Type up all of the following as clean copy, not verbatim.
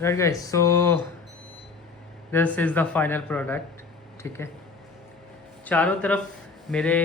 Right guys, so this is the final product. ठीक है, चारों तरफ मेरे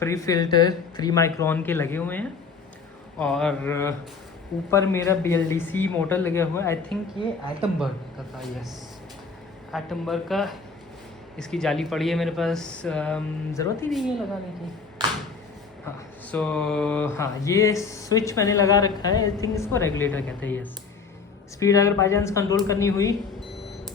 प्री फिल्टर 3 माइक्रोन के लगे हुए हैं और ऊपर मेरा BLDC मोटर लगा हुआ है। आई थिंक ये एटमबर्ग का था, यस एटमबर्ग का। इसकी जाली पड़ी है मेरे पास, ज़रूरत ही नहीं है लगाने की। हाँ, सो हाँ, ये स्विच मैंने लगा रखा है। आई थिंक इसको रेगुलेटर कहते हैं। यस, स्पीड अगर बाई चांस कंट्रोल करनी हुई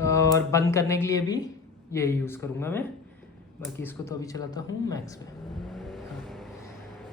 और बंद करने के लिए भी यही यूज़ करूँगा मैं। बाकी इसको तो अभी चलाता हूँ मैक्स में। हाँ,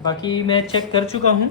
बाकी मैं चेक कर चुका हूँ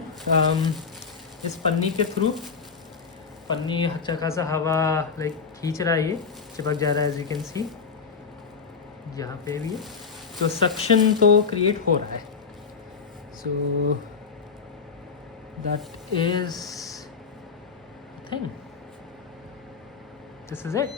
इस पन्नी के थ्रू। पन्नी अच्छा खासा हवा लाइक खींच रहा है, ये चिपक जा रहा है, एज यू कैन सी यहाँ पे भी है। तो सक्शन तो क्रिएट हो रहा है। So that is thing, this is it,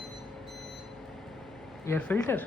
air filter.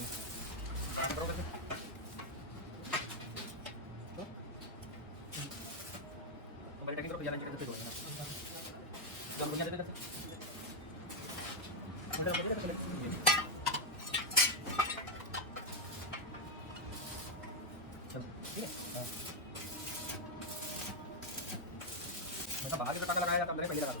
आगे टाका लगाया तो पहले लगा दो,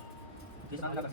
ठीक है, लगा दो।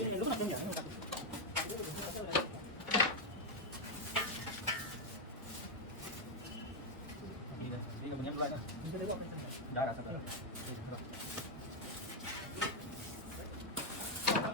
ये लोग ना क्यों नहीं आए? ठीक है, दुनिया में जा रहा था।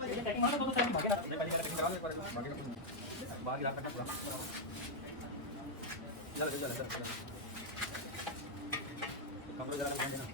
ये टैकिंग मारो तो टाइम भागे, पहले वाला टैकिंग लगा दो, भागे का बाहर गिरा रखना पूरा। चल चल चल कमरे जरा ध्यान देना।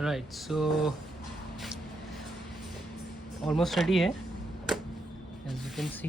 राइट, सो ऑलमोस्ट रेडी है। एज यू कैन सी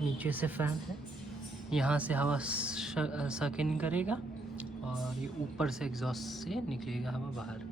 नीचे से फैन है, यहाँ से हवा सक इन करेगा और ये ऊपर से एग्जॉस्ट से निकलेगा हवा बाहर।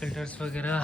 फिल्टर्स वगैरह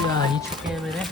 आ ही चुके हैं मेरे।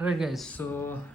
अरे गैस, सो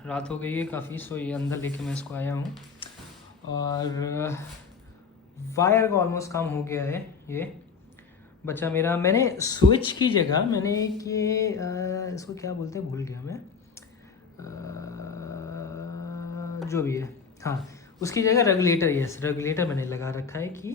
रात हो गई है काफ़ी, सो ये अंदर लेके मैं इसको आया हूँ और वायर का ऑलमोस्ट काम हो गया है। ये बचा मेरा, मैंने स्विच की जगह मैंने एक ये इसको क्या बोलते हैं भूल गया मैं, जो भी है, हाँ उसकी जगह रेगुलेटर, यस रेगुलेटर मैंने लगा रखा है कि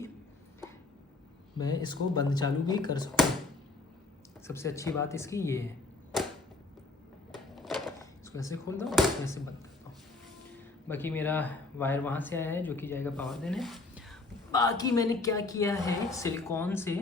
मैं इसको बंद चालू भी कर सकूँ। सबसे अच्छी बात इसकी ये है, इसको ऐसे खोल दो, ऐसे बंद कर दो। बाकी मेरा वायर वहाँ से आया है जो कि जाएगा पावर देने। बाकी मैंने क्या किया है, सिलिकॉन से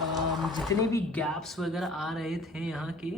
जितने भी गैप्स वगैरह आ रहे थे यहाँ के,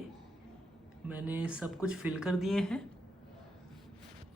मैंने सब कुछ फिल कर दिए हैं।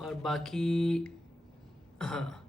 और बाकी हाँ,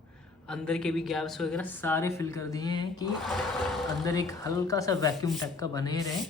अंदर के भी गैप्स वगैरह सारे फिल कर दिए हैं कि अंदर एक हल्का सा वैक्यूम टाइप का बने रहे,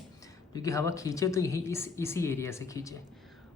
जो कि हवा खींचे तो यही इसी एरिया से खींचे।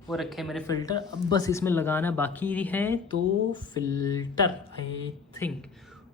वो रखे मेरे फ़िल्टर, अब बस इसमें लगाना बाकी है तो फ़िल्टर आई थिंक,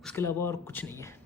उसके अलावा और कुछ नहीं है।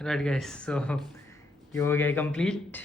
राइट गाइस, सो ये हो गया कंप्लीट।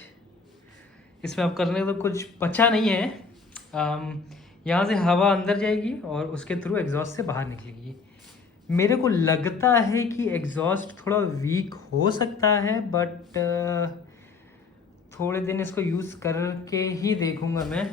इसमें अब करने तो कुछ बचा नहीं है। यहाँ से हवा अंदर जाएगी और उसके थ्रू एग्जॉस्ट से बाहर निकलेगी। मेरे को लगता है कि एग्जॉस्ट थोड़ा वीक हो सकता है, बट थोड़े दिन इसको यूज़ करके ही देखूँगा मैं,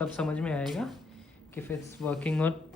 तब समझ में आएगा कि इट्स वर्किंग और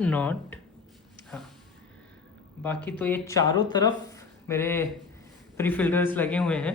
नॉट। हाँ, बाकी तो ये चारों तरफ मेरे प्री फिल्टर्स लगे हुए हैं।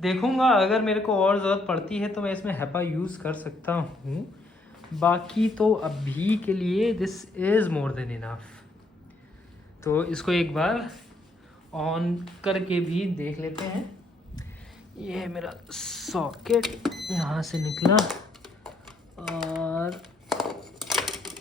देखूँगा अगर मेरे को और ज़रूरत पड़ती है तो मैं इसमें हेपा यूज़ कर सकता हूँ। बाकी तो अभी के लिए this is more than enough. तो इसको एक बार ऑन करके भी देख लेते हैं। ये है मेरा सॉकेट, यहाँ से निकला, और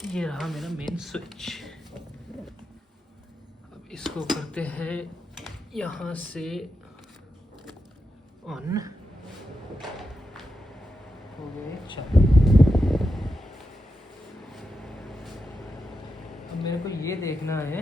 ये रहा मेरा मेन स्विच। अब इसको करते हैं यहाँ से ऑन। हो गए चालू। अब मेरे को ये देखना है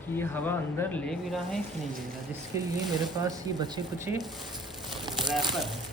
कि ये हवा अंदर ले भी रहा है कि नहीं ले रहा, जिसके लिए मेरे पास ये बचे कुचे रैपर है।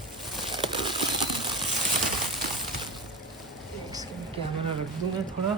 कैमरा रख दूँ मैं थोड़ा,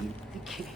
ये देखिए।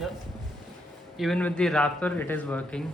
Yes, even with the wrapper it is working.